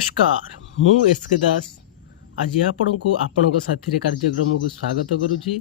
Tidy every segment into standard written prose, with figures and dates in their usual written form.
नमस्कार मु एसके दास आज आपण को आपण साथी कार्यक्रम को स्वागत करुच्ची।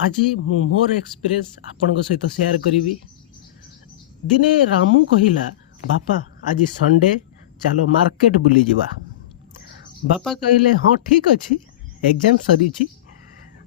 आज मु मोर एक्सपीरियंस आपण सहित शेयर करी। दिने रामू कहला बापा आज संडे चलो मार्केट बुली जावा। बापा कहले हाँ ठीक अच्छी एग्जाम सरी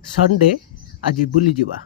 संडे आज बुली जावा।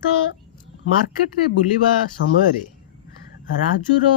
तो मार्केट रे बुलिबा समय रे राजूर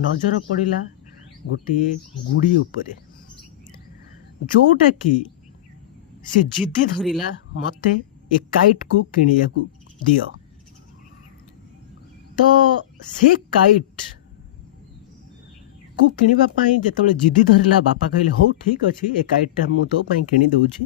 नजर पड़ा गोटे गुड़ी उपरे जोटा कि से जिद्दी धरिला मते ए काइट को किणिया को दियो। तो से काइट को किणवा पाई जेतबेले जिद्दी धरिला बापा कहले हो ठीक अच्छी ए काइटा मु तो पाई किणी दउछि,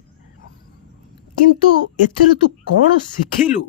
किंतु एथरे तू कौन शिखिलु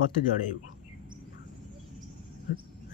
मते जणेबु।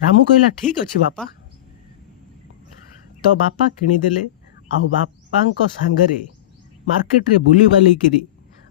रामू कहला ठीक अच्छी बापा। तो बापा किणीदेले आ बापा सांगरे मार्केट रे बुली बालिकी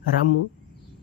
रामू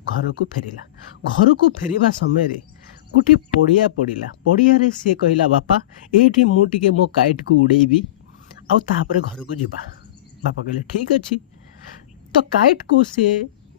घर को फेरिला। घर को फेरिबा समय रे गोटे पड़िया पड़ा पड़िया रे सी कहला बापा एठी मु टिके मो काइट को उड़ेबी आउ तापर घर को जिबा। बापा कहले ठीक अच्छी। तो काइट को सी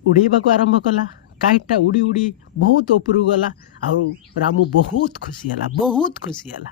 उड़ेबा को आरंभ कला। काइटा उड़ी उड़ी बहुत ऊपर गला आउ रामू बहुत खुशी हला, बहुत खुशी हला।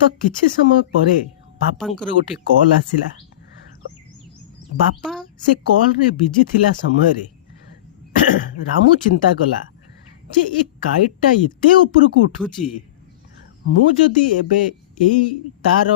तो किछि समय परे बापांकर गोटे कॉल आसिला। बापा से कॉल रे बिजी थिला समय रे रामू चिंता कला जे ए काइटा एते ऊपर को उठुची, मु जदि एबे एई तार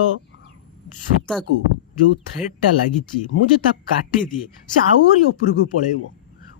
सूता को जो थ्रेडटा लागिची मुझे ता काटी दिए से आउरी ऊपर को पळेबो,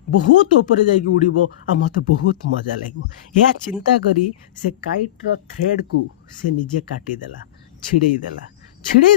बहुत ऊपर जाइए उड़ीबो आ मते बहुत मजा लगे। यह चिंता करी से काइट्र थ्रेड को से निजे काटी देला, छिड़े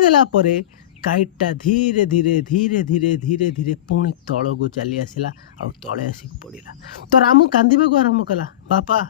देला परे काइटा धीरे धीरे धीरे धीरे धीरे धीरे पुणी तल को चली आसला आ तले आसिक पड़ा। तो रामू कांदिबा को आरंभ कला बापा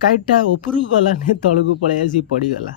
काइटा ऊपर को गला नहीं तल को पड़े आसी पड़गला।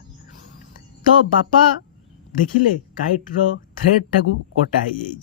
तो बापा देखिले काइट्र थ्रेडटा को कटा हो जाइए।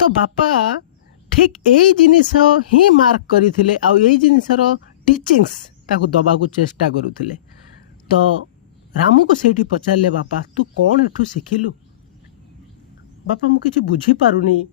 तो बापा ठीक यही जिनिस ही मार्क करथिले आ यही जिनिसर टीचिंग्स ताको दबा को चेष्टा करुथिले। तो रामू को सेठी पचारले बापा तू कौन एठू शिखिलु। बापा मु किछि बुझी पारुनी।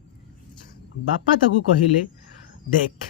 बापा ताको कहिले देख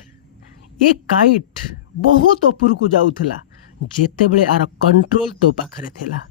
ये काइट बहुत ऊपर को जाउथला जेतेबेले आर कंट्रोल तो पाखरे थिला,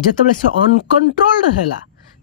जेतेबेले से अनकंट्रोल्ड हैला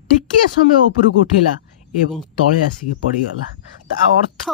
टिके समय ऊपर को उठिला एवं तले आसिक पड़गला। ता अर्थ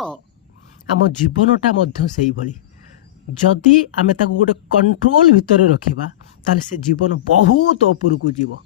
आम जीवनटा मध्य से भली जदि आमे ताको गोटे कंट्रोल भितर रखिबा ताले से जीवन बहुत ऊपर को जीव।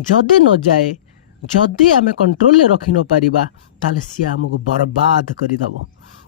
जदि न जाए जदि आमे कंट्रोल ले रखि न पारिबा ताले सी आमको बर्बाद करिदबो।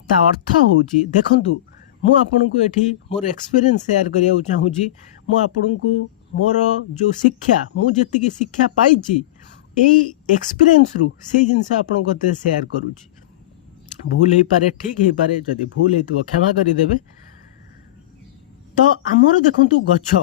ता अर्थ होउची देखंतु मु आपनको एठी मोर एक्सपीरियंस शेयर करिया चाहूची। मु आपनको मोर जो शिक्षा मु जेतिकी शिक्षा पाइची यही एक्सपीरियंस रु से जिनस आपण को शेयर करुची। भूल हो पारे ठीक हो पारे, जदि भूल हो क्षमा करदेवे। तो आमर देखु गछ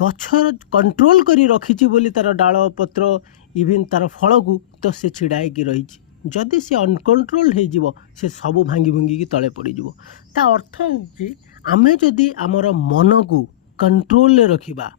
गछ कंट्रोल करी रखी बोली तार डाल पत्र इवन तार फल को तो से छिड़ाई रही। जदि से अनकंट्रोल हो से सब भांगी भुंगी की तले पड़ जाव। ता अर्थ होची आमे जदि आमर मन को कंट्रोल रखिबा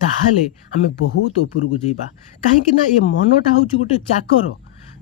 ताहले आमे बहुत ऊपर को जाइबा। कहीं ना ये मनटा हूँ गोटे चाकर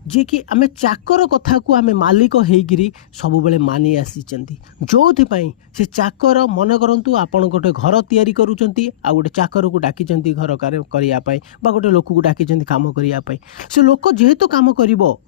जे कि आमे चाकर कथा को आमे मालिक होइकिरी सब बेले मानी आसीचंती। जोथिपाई से चाकर मन करंतु आपण गोटे घर तैयारी करूचंती आ गोटे चाकर को डाकिचंती घर कार्य करिया पाई बा गोटे लोक को डाकिचंती काम करिया पाई। से लोक जेहेतु काम करिवो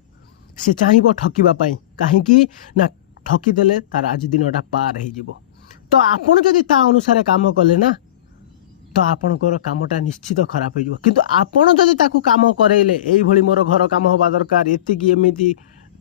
से चाहिबो ठकिबा पाई, काहेकि ना ठकी देले तार आज दिनटा पार हो जिवो। तो आपण जदि ता अनुसार काम कले ना तो आपणकर कामटा निश्चित खराब हो। किंतु आपण जदि ताकू काम करेले यही भली मोर घर काम होबा दरकार, एतिकी एमिति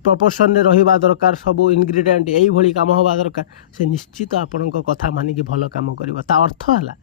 प्रपोर्शन रे रहिबा दरकार, सब इनग्रेडिएंट यही भली काम होबा दरकार, से निश्चित आपणक कथा मानिकी भल काम करिवो। ता अर्थ हला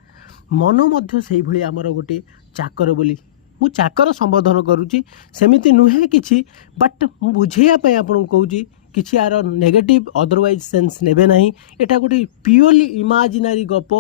मन मध्य सेही भली हमर गोटे चाकर बोली मु चाकर संबोधन करूची, सेमिति नुहे किछि, बट मु बुझेया पय आपन कहूची किछि आर नेगेटिव अदरवाइज सेंस नेबे नहीं। एटा गोटे प्योरली इमेजिनरी गप,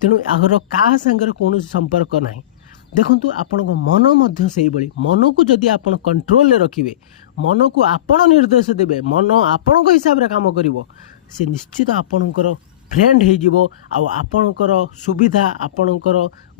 तेणु आगर क्या सांगे कौन संपर्क ना। देखु आपण मन मध्य से भली मन को जदि आपण कंट्रोल ले रखिबे, मन को आपण निर्देश देबे, मन आपण हिसाब रे काम करिवो, से निश्चित आपणकर ଫ୍ରେଣ୍ଡ ହେଇଯିବ ଆଉ ଆପଣଙ୍କର ସୁବିଧା ଆପଣଙ୍କର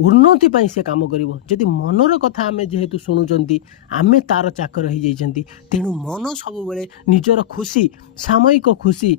ଉନ୍ନତି ପାଇଁ ସେ କାମ କରିବ। ଯଦି ମନର କଥା ଆମେ ଯେହେତୁ ଶୁଣୁଛନ୍ତି ଆମେ ତା'ର ଚାକର ହେଇଯାଇଛନ୍ତି, ତେଣୁ ମନ ସବୁବେଳେ ନିଜର ଖୁସି, ସାମୟିକ ଖୁସି,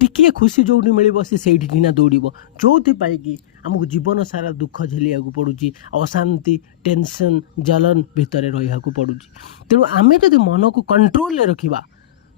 ଟିକିଏ ଖୁସି ଯେଉଁଠି ମିଳିବ ସେ ସେଇଠି କିନା ଦୌଡ଼ିବ, ଯେଉଁଥିପାଇଁ କି ଆମକୁ ଜୀବନ ସାରା ଦୁଃଖ ଝେଲିବାକୁ ପଡ଼ୁଛି, ଅଶାନ୍ତି, ଟେନସନ୍, ଜଲନ ଭିତରେ ରହିବାକୁ ପଡ଼ୁଛି। ତେଣୁ ଆମେ ଯଦି ମନକୁ କଣ୍ଟ୍ରୋଲରେ ରଖିବା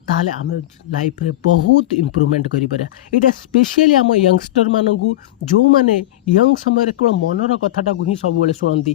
ତାହେଲେ ଆମେ ଲାଇଫରେ ବହୁତ ଇମ୍ପ୍ରୁଭମେଣ୍ଟ କରିପାରିବା। ଏଇଟା ସ୍ପେଶିଆଲି ଆମ ୟଙ୍ଗଷ୍ଟରମାନଙ୍କୁ, ଯେଉଁମାନେ ୟଙ୍ଗ ସମୟରେ କେବଳ ମନର କଥାଟାକୁ ହିଁ ସବୁବେଳେ ଶୁଣନ୍ତି,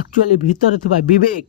ଆକ୍ଚୁଆଲି ଭିତରେ ଥିବା ବିବେକ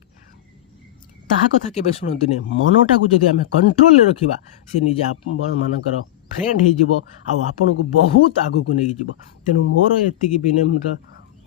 ତାହା କଥା କେବେ ଶୁଣନ୍ତିନି। ମନଟାକୁ ଯଦି ଆମେ କଣ୍ଟ୍ରୋଲରେ ରଖିବା ସେ ନିଜେ ଆପଣମାନଙ୍କର ଫ୍ରେଣ୍ଡ ହେଇଯିବ ଆଉ ଆପଣଙ୍କୁ ବହୁତ ଆଗକୁ ନେଇକି ଯିବ। ତେଣୁ ମୋର ଏତିକି ବିନମ୍ର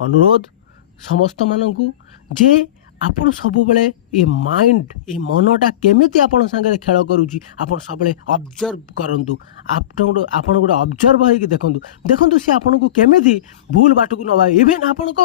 ଅନୁରୋଧ ସମସ୍ତମାନଙ୍କୁ ଯେ ଆପଣ ସବୁବେଳେ ଏ ମାଇଣ୍ଡ, ଏ ମନଟା କେମିତି ଆପଣ ସାଙ୍ଗରେ ଖେଳ କରୁଛି ଆପଣ ସବୁବେଳେ ଅବଜର୍ଭ କରନ୍ତୁ। ଆପଣ ଗୋଟେ ଅବଜର୍ଭ ହେଇକି ଦେଖନ୍ତୁ ସେ ଆପଣଙ୍କୁ କେମିତି ଭୁଲ ବାଟକୁ ନେବା, ଇଭେନ୍ ଆପଣଙ୍କ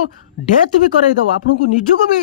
ଡେଥ୍ ବି କରାଇଦେବ, ଆପଣଙ୍କୁ ନିଜକୁ ବି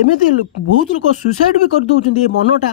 ଏମିତି ବହୁତ ଲୋକ ସୁସାଇଡ଼ ବି କରିଦେଉଛନ୍ତି। ଏ ମନଟା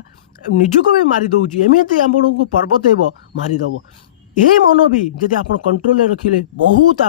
ନିଜକୁ ବି ମାରିଦେଉଛି, ଏମିତି ଆପଣଙ୍କୁ ପର୍ବତେଇବ, ମାରିଦେବ। ଏହି ମନ ବି ଯଦି ଆପଣ କଣ୍ଟ୍ରୋଲରେ ରଖିଲେ ବହୁତ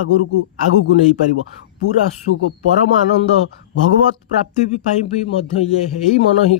ଆଗକୁ ନେଇପାରିବ। ପୁରା ସୁଖ, ପରମ ଆନନ୍ଦ, ଭଗବତ ପ୍ରାପ୍ତି ପାଇଁ ବି ମଧ୍ୟ ଏଇ ମନ ହିଁ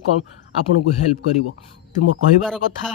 ଆପଣଙ୍କୁ ହେଲ୍ପ କରିବ। ତୁମ କହିବାର କଥା,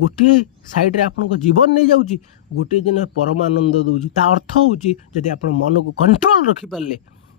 ଗୋଟିଏ ସାଇଡ଼ରେ ଆପଣଙ୍କ ଜୀବନ ନେଇଯାଉଛି, ଗୋଟିଏ ଦିନ ପରମ ଆନନ୍ଦ ଦେଉଛି। ତା ଅର୍ଥ ହେଉଛି ଯଦି ଆପଣ ମନକୁ କଣ୍ଟ୍ରୋଲ ରଖିପାରିଲେ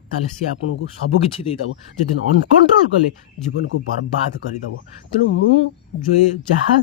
ତାହେଲେ ସିଏ ଆପଣଙ୍କୁ ସବୁକିଛି ଦେଇଦେବ। ଯଦି ଅନକଣ୍ଟ୍ରୋଲ କଲେ ଜୀବନକୁ ବର୍ବାଦ କରିଦେବ। ତେଣୁ ମୁଁ ଯାହା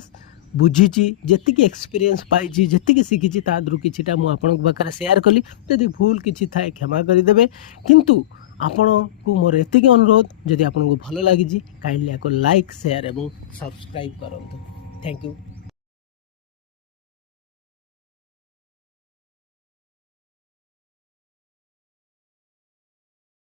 ବୁଝିଛି, ଯେତିକି ଏକ୍ସପିରିଏନ୍ସ ପାଇଛି, ଯେତିକି ଶିଖିଛି ତା ଦେହରୁ କିଛିଟା ମୁଁ ଆପଣଙ୍କ ପାଖରେ ସେୟାର କଲି। ଯଦି ଭୁଲ କିଛି ଥାଏ କ୍ଷମା କରିଦେବେ, କିନ୍ତୁ ଆପଣଙ୍କୁ ମୋର ଏତିକି ଅନୁରୋଧ, ଯଦି ଆପଣଙ୍କୁ ଭଲ ଲାଗିଛି କାଇଣ୍ଡଲି ଆକୁ ଲାଇକ୍, ସେୟାର ଏବଂ ସବସ୍କ୍ରାଇବ୍ କରନ୍ତୁ। Thank you.